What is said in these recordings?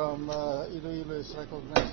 from Iloilo is recognized.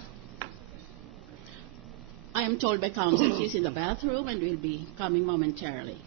I am told by counsel she's in the bathroom and will be coming momentarily.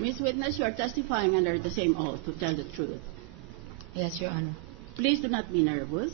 Ms. Witness, you are testifying under the same oath to tell the truth. Yes, Your Honor. Please do not be nervous.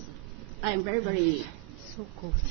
I am very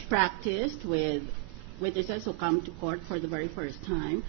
practiced with witnesses who come to court for the very first time.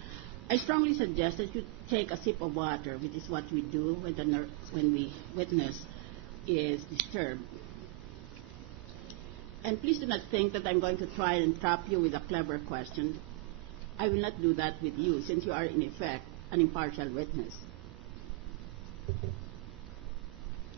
I strongly suggest that you take a sip of water, which is what we do when the witness is disturbed. And please do not think that I'm going to try and trap you with a clever question. I will not do that with you, since you are, in effect, an impartial witness.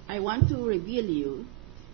I want to reveal you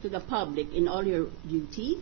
to the public in all your beauty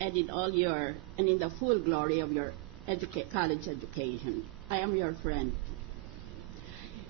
and in the full glory of your college education. I am your friend.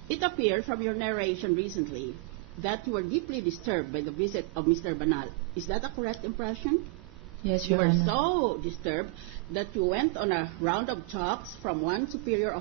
It appeared from your narration recently that you were deeply disturbed by the visit of Mr. Banal. Is that a correct impression? Yes, You Your were Honor. so disturbed that you went on a round of talks from one superior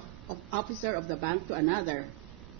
officer of the bank to another.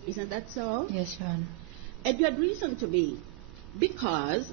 Isn't that so? Yes, Your Honor. And you had reason to be, because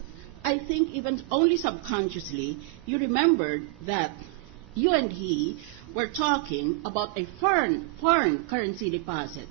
I think even only subconsciously you remembered that you and he were talking about a foreign currency deposit.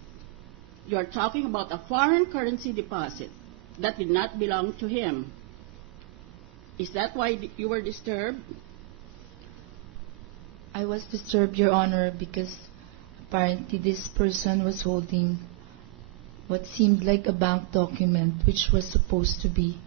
You are talking about a foreign currency deposit that did not belong to him. Is that why you were disturbed? I was disturbed, Your Honor, because apparently this person was holding what seemed like a bank document, which was supposed to be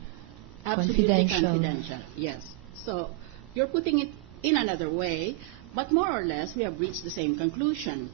Absolutely confidential, yes. So you're putting it in another way, but more or less we have reached the same conclusion.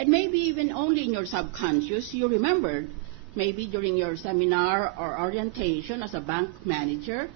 And maybe even only in your subconscious you remembered, maybe during your seminar or orientation as a bank manager,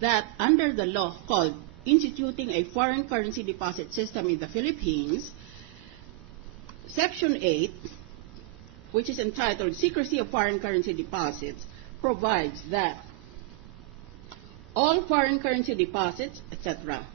that under the law called Instituting a Foreign Currency Deposit System in the Philippines, Section 8, which is entitled Secrecy of Foreign Currency Deposits, provides that all foreign currency deposits, etc.,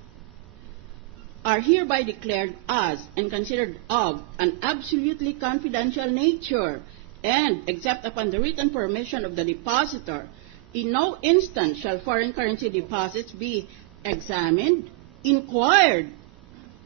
are hereby declared as and considered of an absolutely confidential nature, and, except upon the written permission of the depositor, in no instance shall foreign currency deposits be examined, inquired,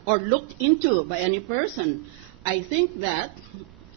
or looked into by any person. I think that,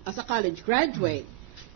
as a college graduate,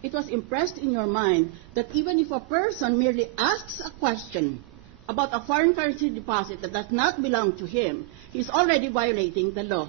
it was impressed in your mind that even if a person merely asks a question about a foreign currency deposit that does not belong to him, he's already violating the law.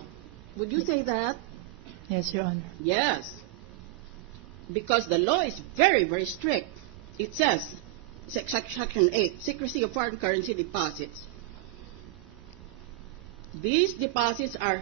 Would you say that? Yes, Your Honor. Yes. Because the law is very, very strict. It says, Section 8, Secrecy of Foreign Currency Deposits. These deposits are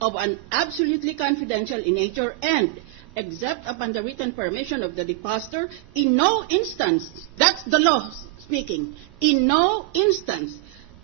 of an absolutely confidential in nature and, except upon the written permission of the depositor, in no instance, that's the law speaking, in no instance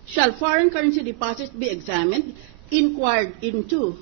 shall foreign currency deposits be examined, inquired into.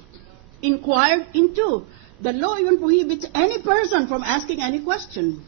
Inquired into. The law even prohibits any person from asking any question.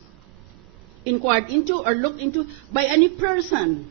Inquired into or looked into by any person,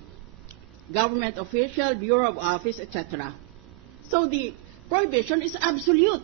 government official, bureau of office, etc. So the prohibition is absolute.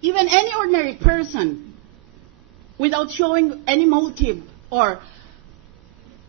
Even any ordinary person, without showing any motive or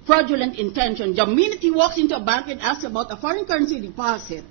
fraudulent intention, the minute he walks into a bank and asks about a foreign currency deposit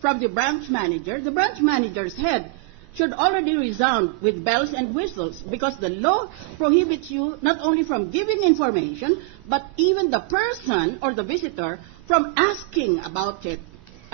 from the branch manager's head should already resound with bells and whistles, because the law prohibits you not only from giving information, but even the person or the visitor from asking about it.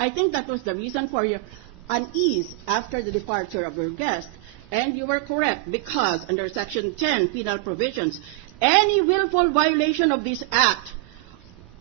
I think that was the reason for your unease after the departure of your guest. And you were correct, because under Section 10 penal provisions, any willful violation of this act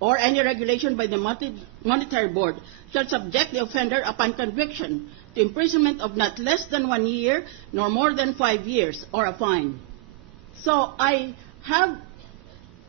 or any regulation by the Monetary Board shall subject the offender upon conviction to imprisonment of not less than 1 year nor more than 5 years or a fine. So I have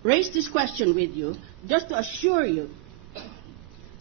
raised this question with you just to assure you,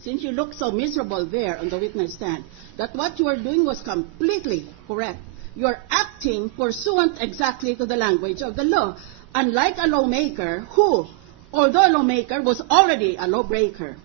since you look so miserable there on the witness stand, that what you are doing was completely correct. You are acting pursuant exactly to the language of the law, unlike a lawmaker who, although a lawmaker, was already a lawbreaker.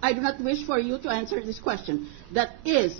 I do not wish for you to answer this question. That is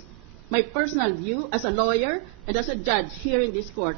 my personal view as a lawyer and as a judge here in this court.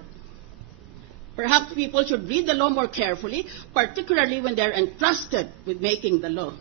Perhaps people should read the law more carefully, particularly when they're entrusted with making the law.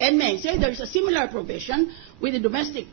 And may I say there is a similar provision with the domestic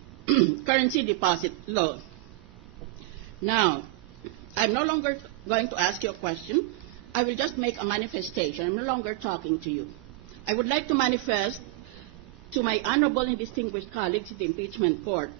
currency deposit law. Now, I'm no longer going to ask you a question. I will just make a manifestation. I'm no longer talking to you. I would like to manifest to my honorable and distinguished colleagues in the impeachment court.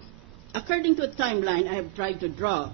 According to the timeline I have tried to draw,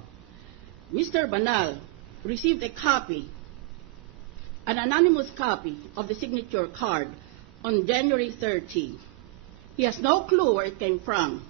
Mr. Banal received a copy, an anonymous copy of the signature card on January 30. He has no clue where it came from.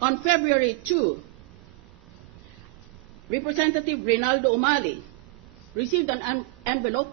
On February 2, Representative Reynaldo Umali received an envelope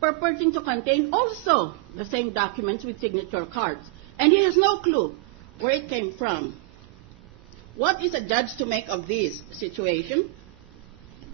purporting to contain also the same documents with signature cards, and he has no clue where it came from. What is a judge to make of this situation?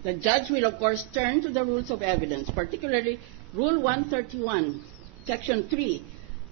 The judge will, of course, turn to the rules of evidence, particularly Rule 131, Section 3,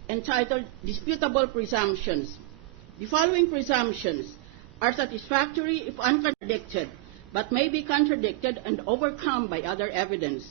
entitled Disputable Presumptions. The following presumptions are satisfactory if uncontradicted, but may be contradicted and overcome by other evidence.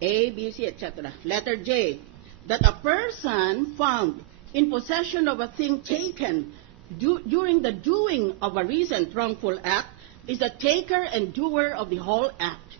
A, B, C, etc. Letter J, that a person found in possession of a thing taken during the doing of a recent wrongful act is the taker and doer of the whole act.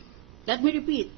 Let me repeat.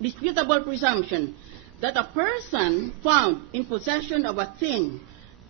Disputable presumption, that a person found in possession of a thing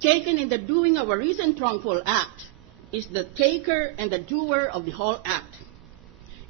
taken in the doing of a recent wrongful act is the taker and the doer of the whole act.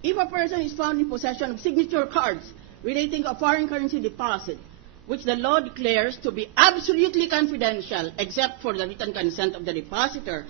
If a person is found in possession of signature cards relating to a foreign currency deposit, which the law declares to be absolutely confidential except for the written consent of the depositor,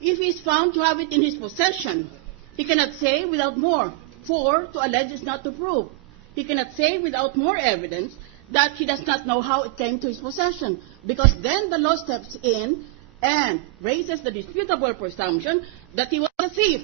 if he is found to have it in his possession, he cannot say without more, for to allege is not to prove. He cannot say without more evidence that he does not know how it came to his possession, because then the law steps in and raises the disputable presumption that he was a thief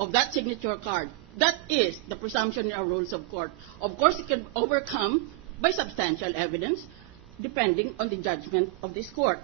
of that signature card. That is the presumption in our rules of court. Of course, it can overcome by substantial evidence, depending on the judgment of this court.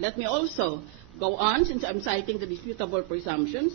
Let me also go on, since I'm citing the disputable presumptions.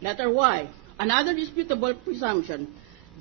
Letter Y, another disputable presumption,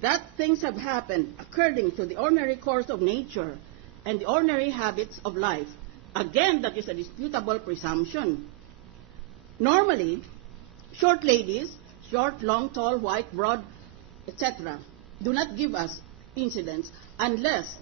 that things have happened according to the ordinary course of nature and the ordinary habits of life. Again, that is a disputable presumption. Normally, short ladies, short, long, tall, white, broad, etc., do not give us incidents unless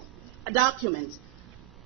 documents,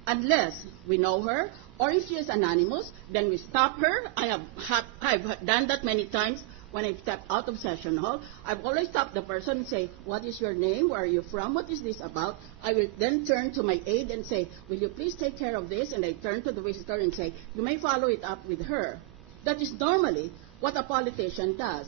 unless we know her, or if she is anonymous, then we stop her. I've done that many times when I've stepped out of session hall. I've always stopped the person and say, what is your name? Where are you from? What is this about? I will then turn to my aide and say, will you please take care of this? And I turn to the visitor and say, you may follow it up with her. That is normally what a politician does.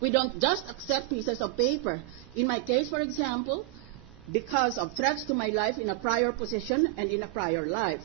We don't just accept pieces of paper. In my case, for example, because of threats to my life in a prior position and in a prior life,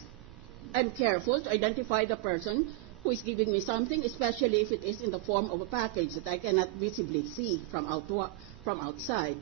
I'm careful to identify the person who is giving me something, especially if it is in the form of a package that I cannot visibly see from outside.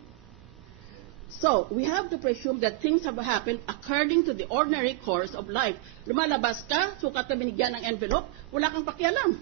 So, we have to presume that things have happened according to the ordinary course of life. Lumalabas ka, sukat na binigyan ng envelope, wala kang pakialam.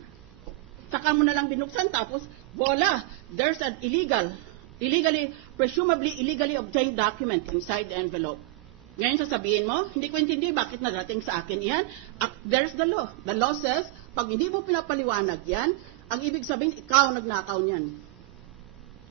Saka mo na lang binuksan, tapos, voila, there's an presumably illegally obtained document inside the envelope. Ngayon sasabihin mo, hindi ko intindi bakit nadating sa akin yan. There's the law. The law says, pag hindi mo pinapaliwanag yan, ang ibig sabihin, ikaw nagnakaw niyan.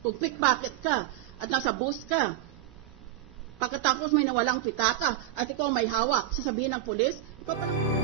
Kung pickpocket ka at nasa bus ka, Pagkatapos may nawalang pitaka at ikaw may hawak, sasabihin ng pulis, ikaw pa lang...